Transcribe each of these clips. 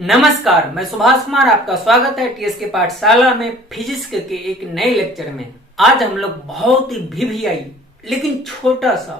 नमस्कार, मैं सुभाष कुमार, आपका स्वागत है टीएसके पाठशाला में फिजिक्स के एक नए लेक्चर में। आज हम लोग बहुत ही वीवीआई लेकिन छोटा सा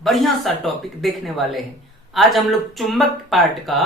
बढ़िया सा टॉपिक देखने वाले हैं। आज हम लोग चुंबक पार्ट का,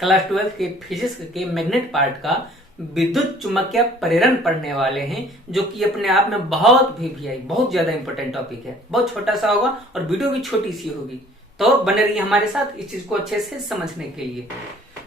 क्लास 12 के फिजिक्स के मैग्नेट पार्ट का विद्युत चुंबकीय प्रेरण पढ़ने वाले हैं, जो कि अपने आप में बहुत वीवीआई, बहुत ज्यादा इंपॉर्टेंट टॉपिक है। बहुत छोटा सा होगा और वीडियो भी छोटी सी होगी, तो बने रहिए हमारे साथ इस चीज को अच्छे से समझने के लिए।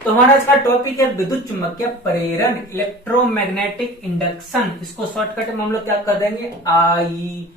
तो हमारा इसका टॉपिक है विद्युत चुंबकीय प्रेरण, इलेक्ट्रोमैग्नेटिक इंडक्शन। इसको शॉर्टकट में हम लोग क्या कर देंगे, आई,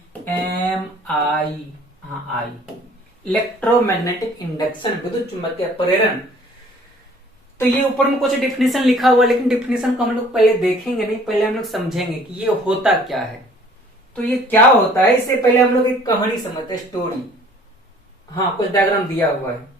इलेक्ट्रोमैग्नेटिक इंडक्शन, विद्युत चुंबकीय प्रेरण। तो ये ऊपर में कुछ डिफिनेशन लिखा हुआ है, लेकिन डिफिनेशन को हम लोग पहले देखेंगे नहीं, पहले हम लोग समझेंगे कि ये होता क्या है। तो ये क्या होता है, इससे पहले हम लोग एक कहानी समझते हैं, स्टोरी। हाँ, कुछ डायग्राम दिया हुआ है,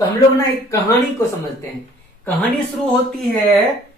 तो हम लोग ना एक कहानी को समझते हैं। कहानी शुरू होती है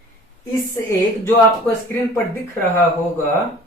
इस एक, जो आपको स्क्रीन पर दिख रहा होगा,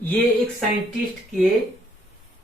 ये एक साइंटिस्ट के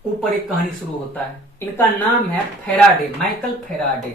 ऊपर एक कहानी शुरू होता है। इनका नाम है फैराडे, माइकल फैराडे।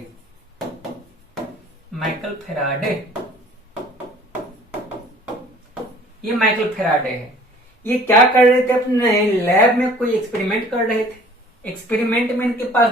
ये माइकल फैराडे है। ये क्या कर रहे थे, अपने लैब में कोई एक्सपेरिमेंट कर रहे थे। एक्सपेरिमेंट में इनके पास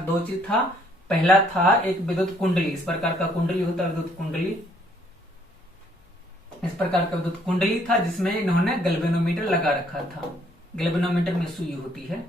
दो चीज था। पहला था एक विद्युत कुंडली, इस प्रकार का कुंडली होता है, विद्युत कुंडली, इस प्रकार का विद्युत कुंडली था, जिसमें इन्होंने गैल्वेनोमीटर लगा रखा था। गैल्वेनोमीटर में सुई होती है।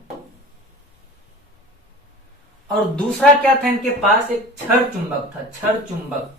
और दूसरा क्या था, इनके पास एक क्षण चुंबक था, क्षण चुंबक,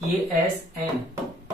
ये SN,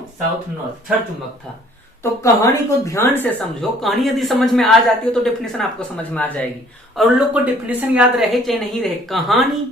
साउथ नॉर्थ, क्षण चुंबक था। तो कहानी को ध्यान से समझो। कहानी यदि समझ में आ जाती है तो डेफिनेशन आपको समझ में आ जाएगी। और उन लोग को डेफिनेशन याद रहे चाहे नहीं रहे, कहानी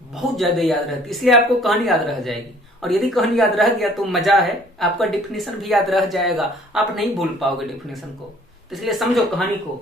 बहुत ज्यादा याद रहती, इसलिए आपको कहानी याद रह जाएगी। और यदि कहानी याद रह गया तो मजा है, आपका डेफिनेशन भी याद रह जाएगा, आप नहीं भूल पाओगे डेफिनेशन को। तो इसलिए समझो कहानी को।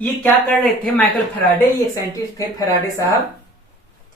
ये क्या कर रहे थे, माइकल फैराडे, ये सेंटिस्ट थे, फैराडे साहब,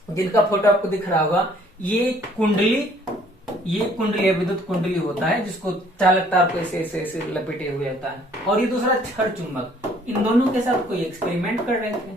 जिनका फोटो आपको दिख रहा होगा। ये कुंडली विद्युत कुंडली होता है, जिसको चालक तार को ऐसे लपेटे हुए होता है। और ये दूसरा क्षण चुंबक। इन दोनों के साथ कोई एक्सपेरिमेंट कर रहे थे।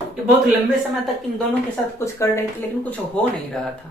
ये बहुत लंबे समय तक इन दोनों के साथ कुछ कर रहे थे, लेकिन कुछ हो नहीं रहा था।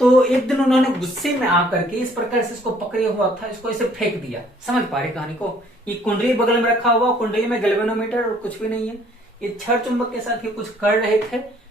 तो एक दिन उन्होंने गुस्से में आकर के इस प्रकार से इसको पकड़े हुआ था, इसको ऐसे फेंक दिया। समझ पा रहे कहानी को। ये कुंडली बगल में रखा हुआ, कुंडली में गैल्वेनोमीटर और कुछ भी नहीं है। ये क्षण चुंबक के साथ ये कुछ कर रहे थे।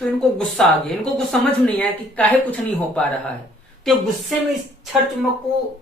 तो इनको गुस्सा आ गया, इनको कुछ समझ नहीं आया कि काहे कुछ नहीं हो पा रहा है। तो गुस्से में इस क्षण चुंबक को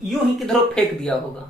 यूं ही किधरों फेंक दिया होगा।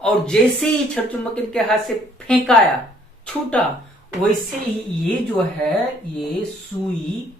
और जैसे ही क्षण चुंबक इनके हाथ से फेंकाया, छूटा, वैसे ही ये जो है, ये सुई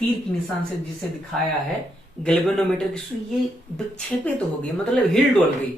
तीर के निशान से जिसे दिखाया है, गैल्वेनोमीटर की सुई, ये विक्षेपित तो हो गई, मतलब हिल डोल गई।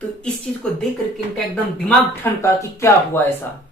तो इस चीज को देख करके इनका एकदम दिमाग ठनका कि क्या हुआ ऐसा।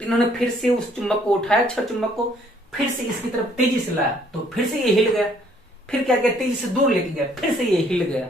तो इन्होंने फिर से उस चुंबक को उठाया, क्षण चुंबक को, फिर से इसकी तरफ तेजी से लाया, तो फिर से ये हिल गया। फिर क्या किया, तेजी से दूर लेके गया, फिर से ये हिल गया।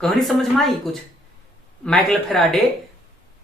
कहानी समझ में आई कुछ। माइकल फैराडे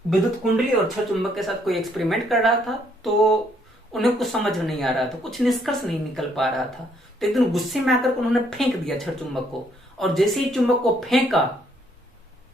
विद्युत कुंडली और क्षण चुंबक के साथ कोई एक्सपेरिमेंट कर रहा था, तो उन्हें कुछ समझ नहीं आ रहा था, कुछ निष्कर्ष नहीं निकल पा रहा था। तो एक दिन गुस्से में आकर उन्होंने फेंक दिया क्षण चुंबक को। और जैसे ही चुंबक को फेंका,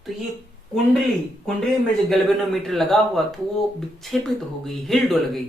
तो ये कुंडली में जो गैल्वेनोमीटर लगा हुआ था, वो विक्षेपित हो गई, हिल डुल गई।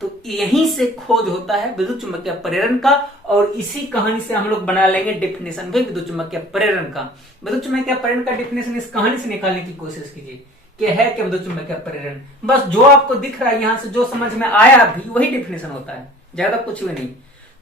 तो यहीं से खोज होता है विद्युत चुंबकीय प्रेरण का। और इसी कहानी से हम लोग बना लेंगे डेफिनेशन भी विद्युत चुंबकीय प्रेरण का। विद्युत चुंबकीय प्रेरण का डेफिनेशन इस कहानी से निकालने की कोशिश कीजिए कि है क्या विद्युत चुंबकीय प्रेरण। बस जो आपको दिख रहा है यहां से, जो समझ में आया भी, वही डेफिनेशन होता है, ज्यादा कुछ भी नहीं।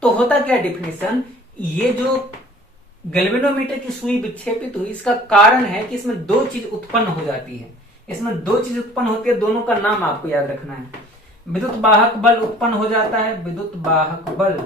तो होता क्या डेफिनेशन, ये जो गैल्वेनोमीटर की सुई विक्षेपित हुई, इसका कारण है कि इसमें दो चीज उत्पन्न हो जाती है। इसमें दो चीज उत्पन्न होती है, दोनों का नाम आपको याद रखना है। विद्युत वाहक बल उत्पन्न हो जाता है, विद्युत वाहक बल,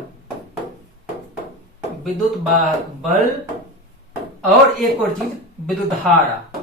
और एक और चीज विद्युत धारा।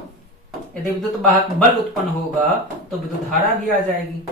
यदि विद्युत वाहक बल उत्पन्न होगा तो विद्युत धारा भी आ जाएगी।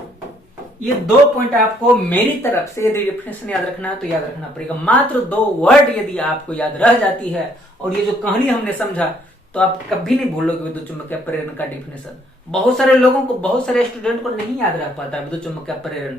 ये दो पॉइंट आपको मेरी तरफ से यदि डेफिनेशन याद रखना है तो याद रखना पड़ेगा। मात्र दो वर्ड यदि आपको याद रह जाती है, और ये जो कहानी हमने समझा, तो आप कभी नहीं भूलोगे विद्युत चुंबकीय प्रेरण का डेफिनेशन। बहुत सारे लोगों को, बहुत सारे स्टूडेंट को नहीं याद रह पाता विद्युत चुंबकीय प्रेरण।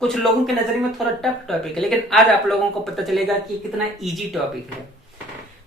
कुछ लोगों के नजर में थोड़ा टफ टॉपिक है, लेकिन आज आप लोगों को पता चलेगा कि कितना इजी टॉपिक है।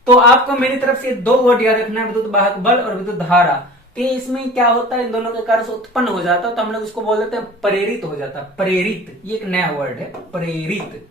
तो आपको मेरी तरफ से दो वर्ड याद रखना है, विद्युत वाहक बल और विद्युत धारा। तो इसमें क्या होता है, इन दोनों के कारण से उत्पन्न हो जाता है, तो हम लोग इसको बोल देते हैं प्रेरित हो जाता है। प्रेरित, ये एक नया वर्ड है, प्रेरित।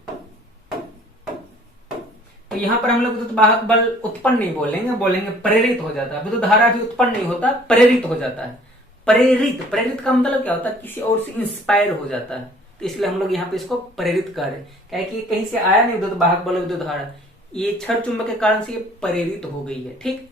तो यहाँ पर हम लोग विद्युत वाहक बल उत्पन्न नहीं बोलेंगे, बोलेंगे प्रेरित हो जाता है। विद्युत धारा भी उत्पन्न नहीं होता, प्रेरित हो जाता है। प्रेरित, प्रेरित का मतलब क्या होता है, किसी और से इंस्पायर हो जाता है, तो इसलिए हम लोग यहाँ पे इसको प्रेरित कर रहे हैं। क्या कि कहीं से आया नहीं विद्युत वाहक बल, विद्युत धारा, ये क्षण चुंबक के कारण से ये प्रेरित हो गई है। ठीक,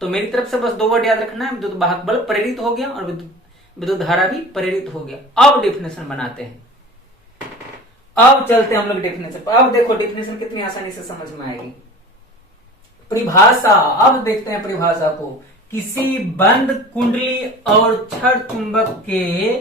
तो मेरी तरफ से बस दो वर्ड याद रखना है, विद्युत वाहक बल प्रेरित हो गया और विद्युत धारा भी प्रेरित हो गया। अब डेफिनेशन बनाते हैं, अब चलते हैं हम लोग डेफिनेशन पर। अब देखो डेफिनेशन कितनी आसानी से समझ में आएगी। परिभाषा, अब देखते हैं परिभाषा को। किसी बंद कुंडली और क्षण चुंबक के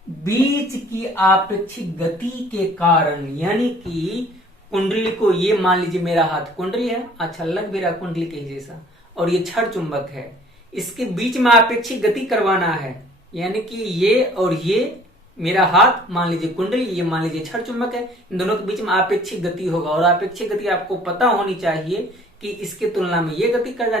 बीच की आपेक्षिक गति के कारण, यानी कि कुंडली को, ये मान लीजिए मेरा हाथ कुंडली है, अच्छा लग भी रहा कुंडली के जैसा, और ये क्षण चुंबक है, इसके बीच में आपेक्षिक गति करवाना है, यानी कि ये और ये मेरा हाथ मान लीजिए कुंडली, ये मान लीजिए क्षण चुंबक है, इन दोनों के बीच में आपेक्षिक गति होगा। और आपेक्षिक गति आपको पता होनी चाहिए कि इसके तुलना में ये गति करना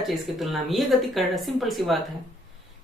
चाहिए, इसके तुलना में ये गति करना, सिंपल सी बात है।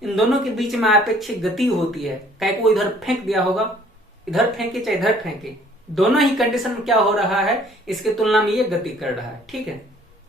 इन दोनों के बीच में आपेक्षिक गति होती है। कहीं को इधर फेंक दिया होगा, इधर फेंके चाहे इधर फेंके, दोनों ही कंडीशन में क्या हो रहा है, इसके तुलना में ये गति कर रहा है। ठीक है,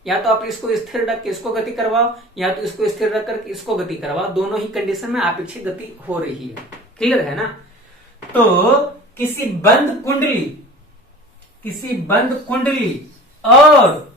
या तो आप इसको स्थिर रख के इसको गति करवाओ, या तो इसको स्थिर रख करके इसको गति करवाओ, दोनों ही कंडीशन में आपेक्षिक गति हो रही है। क्लियर है ना। तो किसी बंद कुंडली और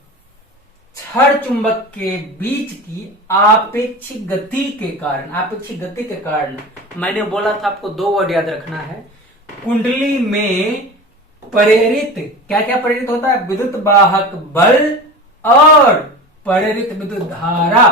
क्षण चुंबक के बीच की आपेक्षिक गति के कारण, मैंने बोला था आपको दो वर्ड याद रखना है। कुंडली में प्रेरित, क्या क्या प्रेरित होता है, विद्युत वाहक बल और प्रेरित विद्युत धारा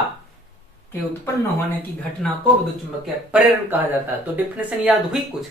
के उत्पन्न होने की घटना को विद्युत चुंबकीय प्रेरण कहा जाता है। तो डेफिनेशन याद हुई कुछ,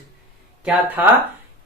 क्या था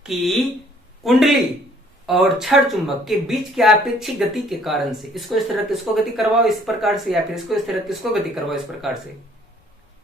कि कुंडली और क्षण चुंबक के बीच की आपेक्षिक गति के कारण से, इसको स्थिर रख इसको गति करवाओ इस प्रकार से, या फिर इसको स्थिर रख इसको गति करवाओ इस प्रकार से,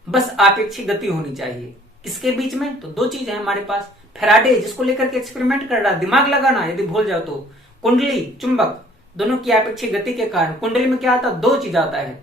बस आपेक्षिक गति होनी चाहिए। किसके बीच में, तो दो चीज है हमारे पास। फैराडे जिसको लेकर के एक्सपेरिमेंट कर रहा, दिमाग लगाना, यदि भूल जाओ तो। कुंडली चुंबक दोनों की आपेक्षिक गति के कारण कुंडली में क्या आता है, दो चीज आता है,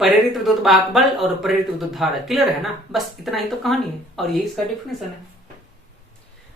प्रेरित विद्युत वाहक बल और प्रेरित विद्युत धारा। क्लियर है ना, बस इतना ही तो कहानी है, और यही इसका डेफिनेशन है।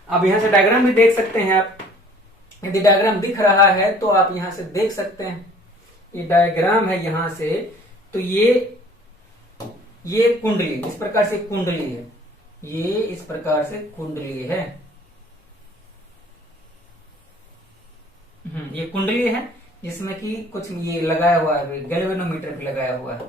अब यहां से डायग्राम भी देख सकते हैं आप, यदि डायग्राम दिख रहा है तो आप यहां से देख सकते हैं, ये डायग्राम है यहां से, तो ये कुंडली, इस प्रकार से कुंडली है, ये इस प्रकार से कुंडली है, ये कुंडली है जिसमें कि कुछ ये लगाया हुआ है, गैल्वेनोमीटर भी लगाया हुआ है,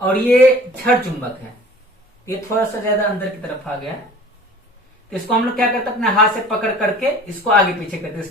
और ये क्षण चुंबक है, ये थोड़ा सा ज्यादा अंदर की तरफ आ गया है। तो इसको हम लोग क्या करते हैं, अपने हाथ से पकड़ करके इसको आगे पीछे करते हैं,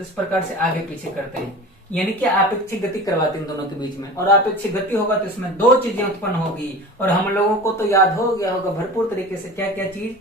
इस प्रकार से आगे पीछे करते हैं, यानी कि आपेक्षिक गति करवाते हैं इन दोनों के बीच में। और आपेक्षिक गति होगा तो इसमें दो चीजें उत्पन्न होगी, और हम लोगों को तो याद हो गया होगा भरपूर तरीके से, क्या क्या चीज,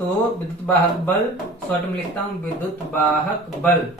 तो विद्युत वाहक बल, शॉर्ट में लिखता हूं विद्युत वाहक बल,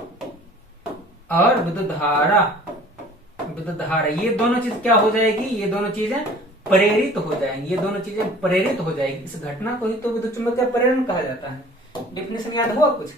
और विद्युत धारा, ये दोनों चीज क्या हो जाएगी, ये दोनों चीजें प्रेरित हो जाएंगी, ये दोनों चीजें प्रेरित हो जाएगी। इस घटना को ही तो विद्युत चुंबकीय प्रेरण कहा जाता है। डेफिनेशन याद हुआ कुछ,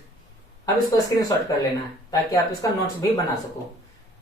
अब इसको स्क्रीनशॉट कर लेना है ताकि आप इसका नोट्स भी बना सको।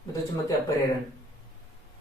विद्युत चुंबकीय प्रेरण,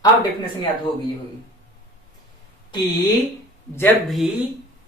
अब डेफिनेशन याद होगी कि जब भी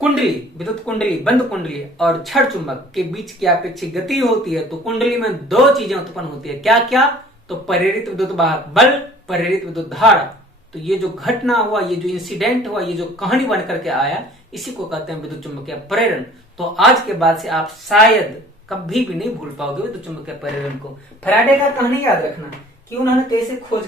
कुंडली, विद्युत कुंडली, बंद कुंडली और क्षण चुंबक के बीच की आपेक्षिक गति होती है तो कुंडली में दो चीजें उत्पन्न होती है, क्या क्या, तो प्रेरित विद्युत वाहक बल, प्रेरित विद्युत धारा। तो ये जो घटना हुआ, ये जो इंसिडेंट हुआ, ये जो कहानी बन करके आया, इसी को कहते हैं विद्युत चुंबकीय प्रेरण। तो आज के बाद से आप शायद कभी भी नहीं भूल पाओगे विद्युत चुंबकीय प्रेरण को। फैराडे का कहानी याद रखना कि उन्होंने कैसे खोज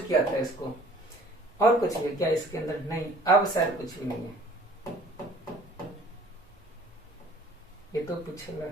किया था इसको, और कुछ भी क्या इसके अंदर, नहीं अब शायद कुछ भी नहीं है, ये तो पूछेगा।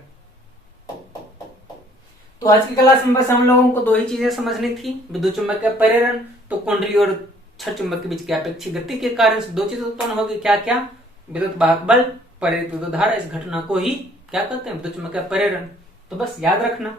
तो आज की क्लास में बस हम लोगों को दो ही चीजें समझनी थी, विद्युत चुंबकीय प्रेरण, तो कुंडली और क्षण चुंबक के बीच की अपेक्षित गति के कारण से दो चीजें उत्पन्न होगी, क्या क्या, विद्युत वाहक बल, प्रेरित विद्युत धारा। इस घटना को ही क्या कहते हैं, विद्युत चुंबकीय प्रेरण। तो बस याद रखना।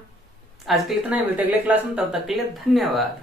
आज के लिए इतना ही, मिलते अगले क्लास में, तब तक के लिए धन्यवाद।